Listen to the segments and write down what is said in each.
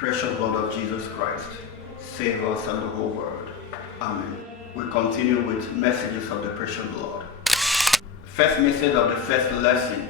Precious blood of Jesus Christ, save us and the whole world. Amen. We continue with messages of the precious blood. First message of the first lesson,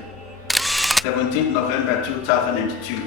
17th November 2002.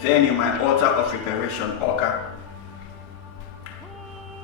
Then in my altar of preparation, Oka.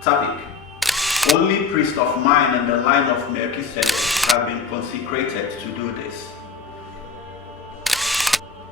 Topic: only priests of mine and the line of Melchizedek have been consecrated to do this.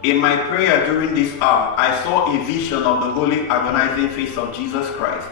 In my prayer during this hour, I saw a vision of the holy agonizing face of Jesus Christ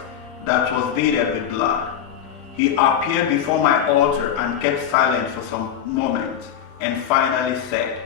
that was bathed with blood. He appeared before my altar and kept silent for some moments and finally said,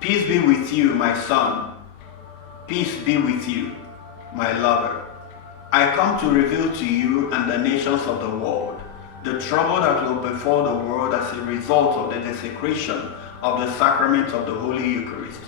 "Peace be with you, my son. Peace be with you, my lover. I come to reveal to you and the nations of the world the trouble that will befall the world as a result of the desecration of the sacrament of the Holy Eucharist.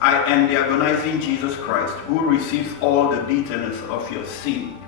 I am the agonizing Jesus Christ, who receives all the bitterness of your sin.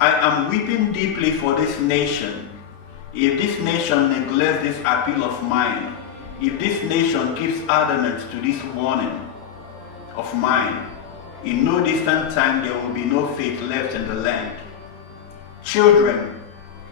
I am weeping deeply for this nation. If this nation neglects this appeal of mine, if this nation keeps adamant to this warning of mine, in no distant time there will be no faith left in the land. Children,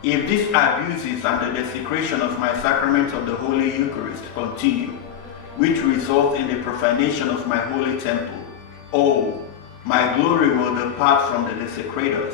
if these abuses and the desecration of my sacrament of the Holy Eucharist continue, which results in the profanation of my holy temple, oh, my glory will depart from the desecrators.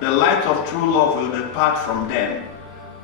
The light of true love will depart from them.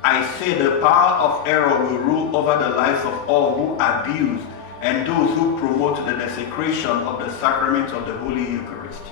I say the power of error will rule over the lives of all who abuse and those who promote the desecration of the sacrament of the Holy Eucharist.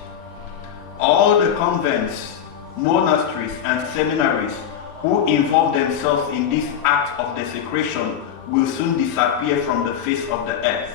All the convents, monasteries and seminaries who involve themselves in this act of desecration will soon disappear from the face of the earth.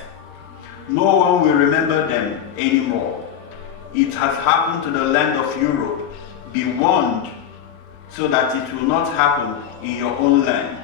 No one will remember them anymore. It has happened to the land of Europe. Be warned so that it will not happen in your own land.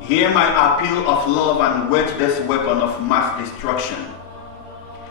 Hear my appeal of love and whet this weapon of mass destruction.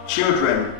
Children,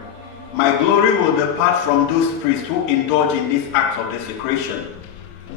my glory will depart from those priests who indulge in this act of desecration,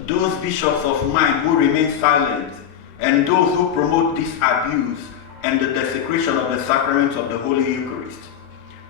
those bishops of mine who remain silent, and those who promote this abuse and the desecration of the sacrament of the Holy Eucharist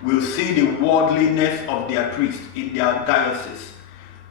will see the worldliness of their priests in their diocese.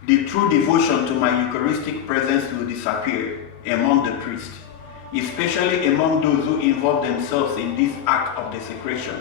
The true devotion to my Eucharistic presence will disappear among the priests, especially among those who involve themselves in this act of desecration.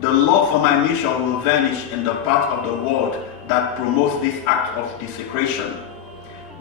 The love for my mission will vanish in the part of the world that promotes this act of desecration.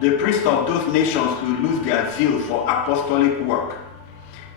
The priests of those nations will lose their zeal for apostolic work.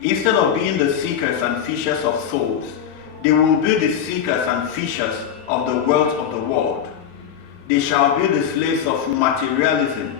Instead of being the seekers and fishers of souls, they will be the seekers and fishers of the wealth of the world. They shall be the slaves of materialism.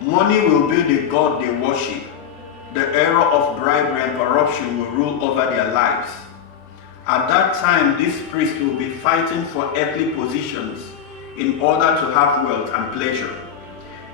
Money will be the god they worship. The era of bribery and corruption will rule over their lives. At that time, these priests will be fighting for earthly positions in order to have wealth and pleasure.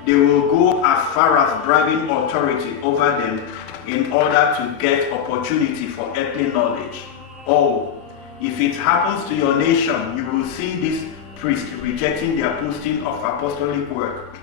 They will go as far as bribing authority over them in order to get opportunity for earthly knowledge. Oh, if it happens to your nation, you will see these priests rejecting their posting of apostolic work.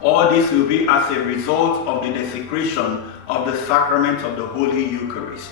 All this will be as a result of the desecration of the sacrament of the Holy Eucharist.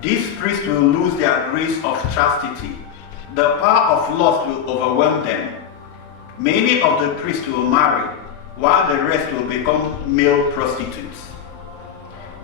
These priests will lose their grace of chastity. The power of lust will overwhelm them. Many of the priests will marry, while the rest will become male prostitutes.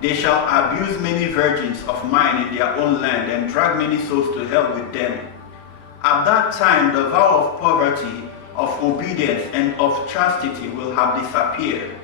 They shall abuse many virgins of mine in their own land and drag many souls to hell with them. At that time, the vow of poverty, of obedience, and of chastity will have disappeared.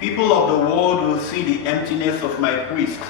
People of the world will see the emptiness of my priests,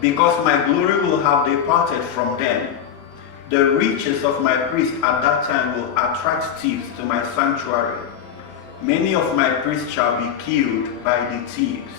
because my glory will have departed from them. The riches of my priests at that time will attract thieves to my sanctuary. Many of my priests shall be killed by the thieves.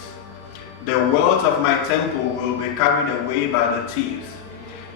The wealth of my temple will be carried away by the thieves.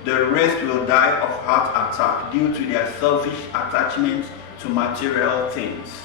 The rest will die of heart attack due to their selfish attachment to material things.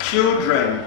Children,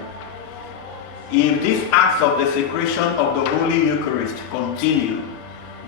if these acts of desecration of the Holy Eucharist continue,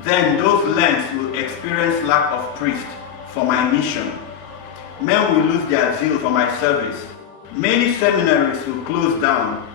then those lands will experience lack of priests for my mission. Men will lose their zeal for my service. Many seminaries will close down.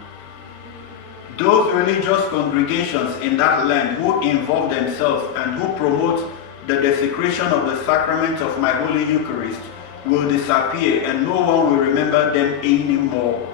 Those religious congregations in that land who involve themselves and who promote the desecration of the sacrament of my Holy Eucharist will disappear, and no one will remember them anymore.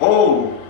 Oh,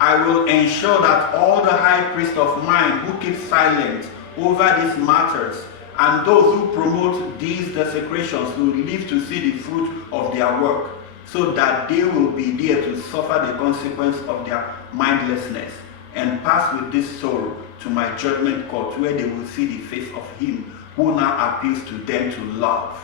I will ensure that all the high priests of mine who keep silent over these matters and those who promote these desecrations will live to see the fruit of their work, so that they will be there to suffer the consequence of their mindlessness and pass with this sorrow to my judgment court, where they will see the face of him who now appeals to them to love.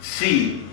See,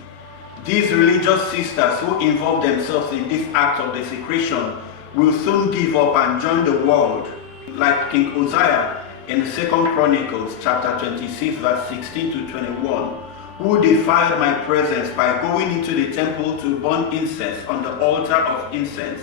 these religious sisters who involve themselves in this act of desecration will soon give up and join the world, like King Uzziah in 2 Chronicles chapter 26 verse 16 to 21, who defiled my presence by going into the temple to burn incense on the altar of incense.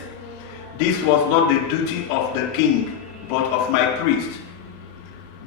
This was not the duty of the king, but of my priest.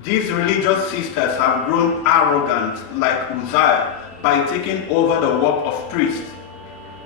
These religious sisters have grown arrogant like Uzziah by taking over the work of priests.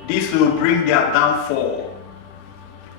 This will bring their downfall.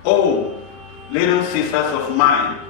Oh, little sisters of mine,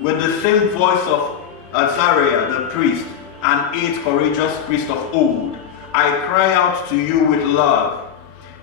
with the same voice of Azariah the priest and 8 courageous priests of old, I cry out to you with love.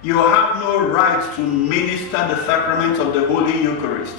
You have no right to minister the sacrament of the Holy Eucharist.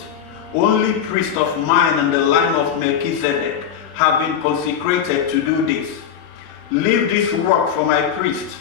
Only priests of mine and the line of Melchizedek have been consecrated to do this. Leave this work for my priest.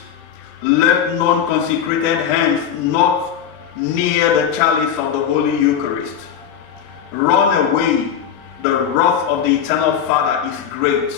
Let non-consecrated hands not near the chalice of the Holy Eucharist. Run away. The wrath of the eternal Father is great.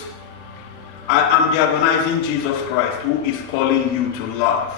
I am the agonizing Jesus Christ who is calling you to love.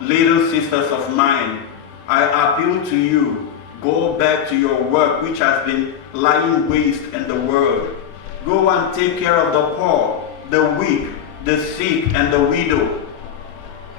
Little sisters of mine, I appeal to you, go back to your work which has been lying waste in the world. Go and take care of the poor, the weak, the sick, and the widow.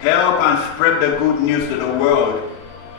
Help and spread the good news to the world.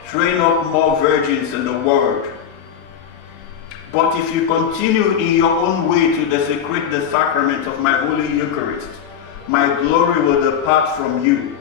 Train up more virgins in the world. But if you continue in your own way to desecrate the sacrament of my Holy Eucharist, my glory will depart from you.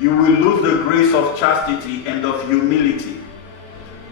You will lose the grace of chastity and of humility.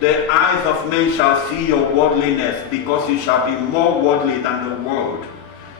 The eyes of men shall see your worldliness, because you shall be more worldly than the world.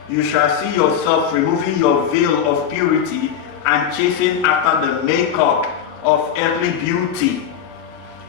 You shall see yourself removing your veil of purity and chasing after the makeup of earthly beauty.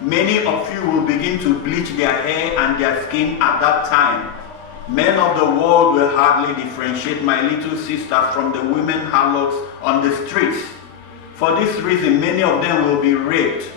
Many of you will begin to bleach their hair and their skin at that time. Men of the world will hardly differentiate my little sister from the women harlots on the streets. For this reason, many of them will be raped.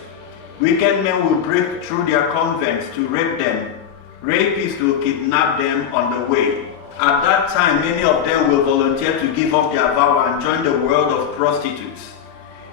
Wicked men will break through their convents to rape them. Rapists will kidnap them on the way. At that time, many of them will volunteer to give up their vow and join the world of prostitutes.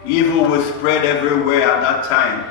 Evil will spread everywhere at that time.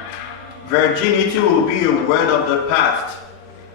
Virginity will be a word of the past.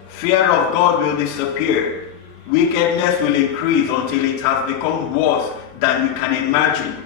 Fear of God will disappear. Wickedness will increase until it has become worse than you can imagine.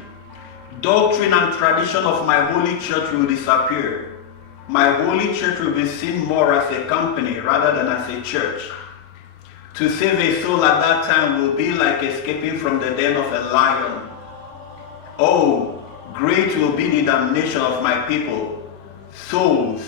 Doctrine and tradition of my holy church will disappear. My holy church will be seen more as a company rather than as a church. To save a soul at that time will be like escaping from the den of a lion. Oh, great will be the damnation of my people. Souls,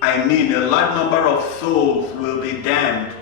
I mean a large number of souls will be damned.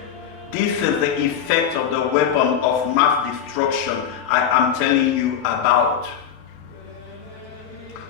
This is the effect of the weapon of mass destruction I am telling you about.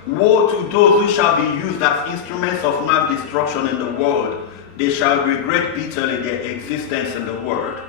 Woe to those who shall be used as instruments of mass destruction in the world. They shall regret bitterly their existence in the world.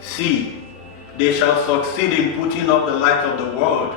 See, they shall succeed in putting up the light of the world.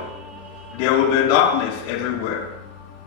There will be darkness everywhere.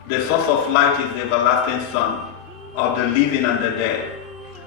The source of light is the everlasting Son of the living and the dead,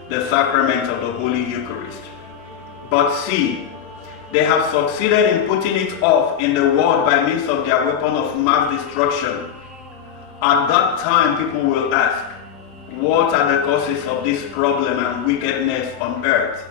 the sacrament of the Holy Eucharist. But see, they have succeeded in putting it off in the world by means of their weapon of mass destruction. At that time, people will ask, what are the causes of this problem and wickedness on earth?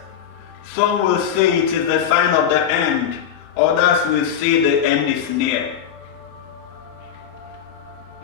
Some will say it is the sign of the end. Others will say the end is near.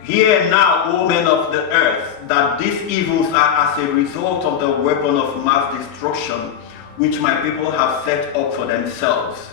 Hear now, O men of the earth, that these evils are as a result of the weapon of mass destruction which my people have set up for themselves.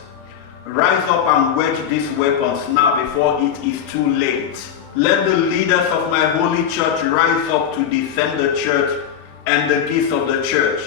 Rise up and wedge these weapons now before it is too late. Let the leaders of my holy church rise up to defend the church and the gifts of the church.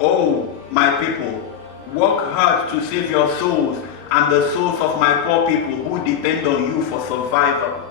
Oh, my people, work hard to save your souls and the souls of my poor people who depend on you for survival.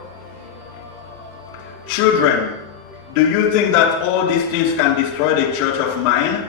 Children, do you think that all these things can destroy the church of mine?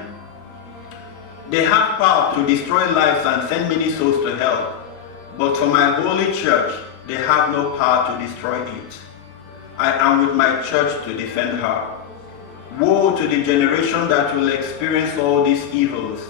They have power to destroy lives and send many souls to hell. But for my holy church, they have no power to destroy it. I am with my church to defend her. Woe to the generation that will experience all these evils.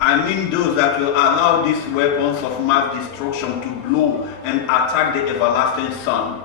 I mean those that will allow these weapons of mass destruction to blow and attack the everlasting Son,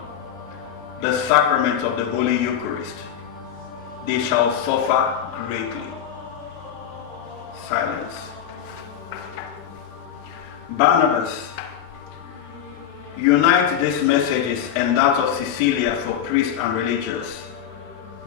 the sacrament of the Holy Eucharist. They shall suffer greatly. Silence. Barnabas, unite these messages and that of Cecilia for priests and religious.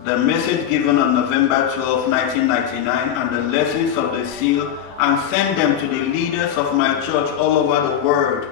The message given on November 12, 1999 and the lessons of the seal, and send them to the leaders of my church all over the world.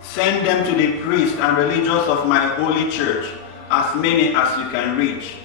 Send them to the priests and religious of my holy church, as many as you can reach.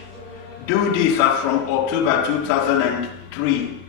Do this as from October 2003.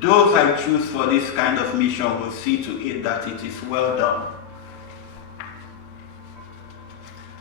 Those I choose for this kind of mission will see to it that it is well done.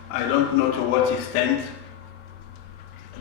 I don't know to what extent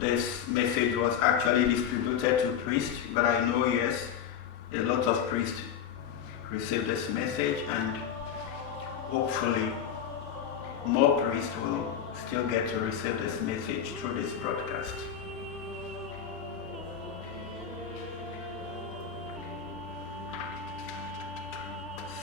this message was actually distributed to priests, but I know, yes, a lot of priests received this message, and hopefully more priests will still get to receive this message through this broadcast.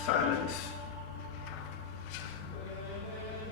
Silence.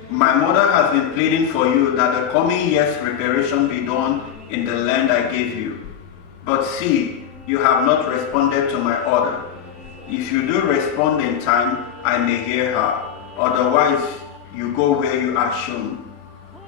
My mother has been pleading for you that the coming year's preparation be done in the land I gave you. But see, you have not responded to my order. If you do respond in time, I may hear her. Otherwise, you go where you are shown.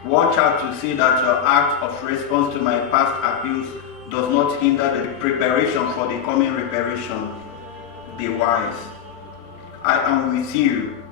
Watch out to see that your act of response to my past appeals does not hinder the preparation for the coming reparation. Be wise. I am with you.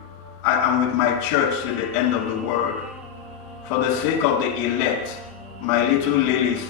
I am with my church to the end of the world. For the sake of the elect, my little lilies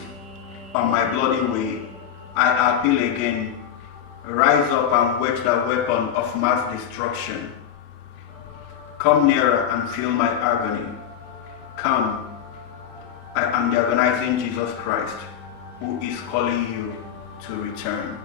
on my bloody way, I appeal again. Rise up and wage the weapon of mass destruction. Come nearer and feel my agony. Come. I am the agonizing Jesus Christ, who is calling you to return.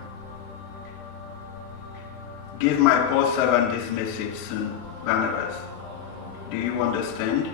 Give my poor servant this message soon, Barnabas. Do you understand?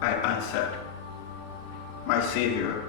I answered, my Savior,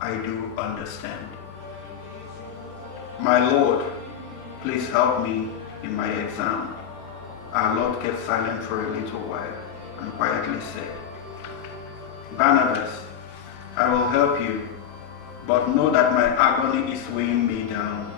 I do understand. My Lord, please help me in my exam. Our Lord kept silent for a little while and quietly said, Barnabas, I will help you, but know that my agony is weighing me down.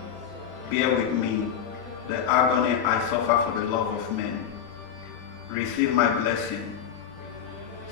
Bear with me, the agony I suffer for the love of men. Receive my blessing.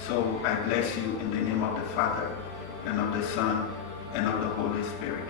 So I bless you in the name of the Father, and of the Son, and of the Holy Spirit.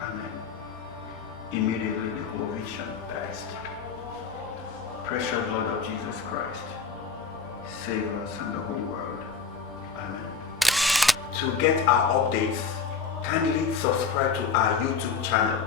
Amen. Immediately the whole vision passed. Precious blood of Jesus Christ, save us and the whole world. Amen. To get our updates, kindly subscribe to our YouTube channel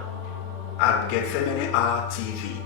at Gethsemane Hour TV.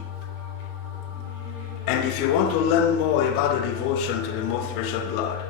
And if you want to learn more about the devotion to the most precious blood,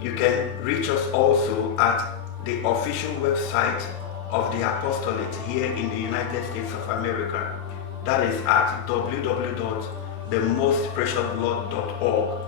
you can reach us also at the official website of the apostolate here in the United States of America. That is at www.themostpreciousblood.org.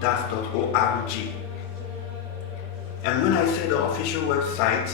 That's .org. And when I say the official website,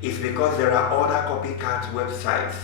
it's because there are other copycat websites.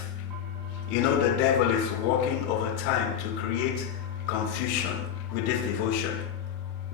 You know, the devil is working overtime to create confusion with this devotion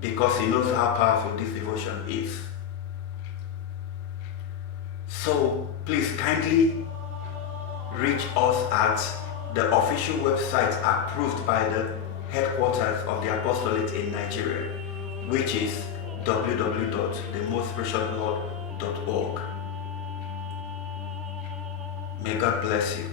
because he knows how powerful this devotion is. So please kindly reach us at the official website approved by the headquarters of the apostolate in Nigeria, which is www.themostpreciousblood.org. May God bless you.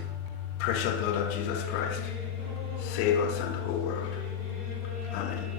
Precious blood of Jesus Christ, save us and the whole world. Amen.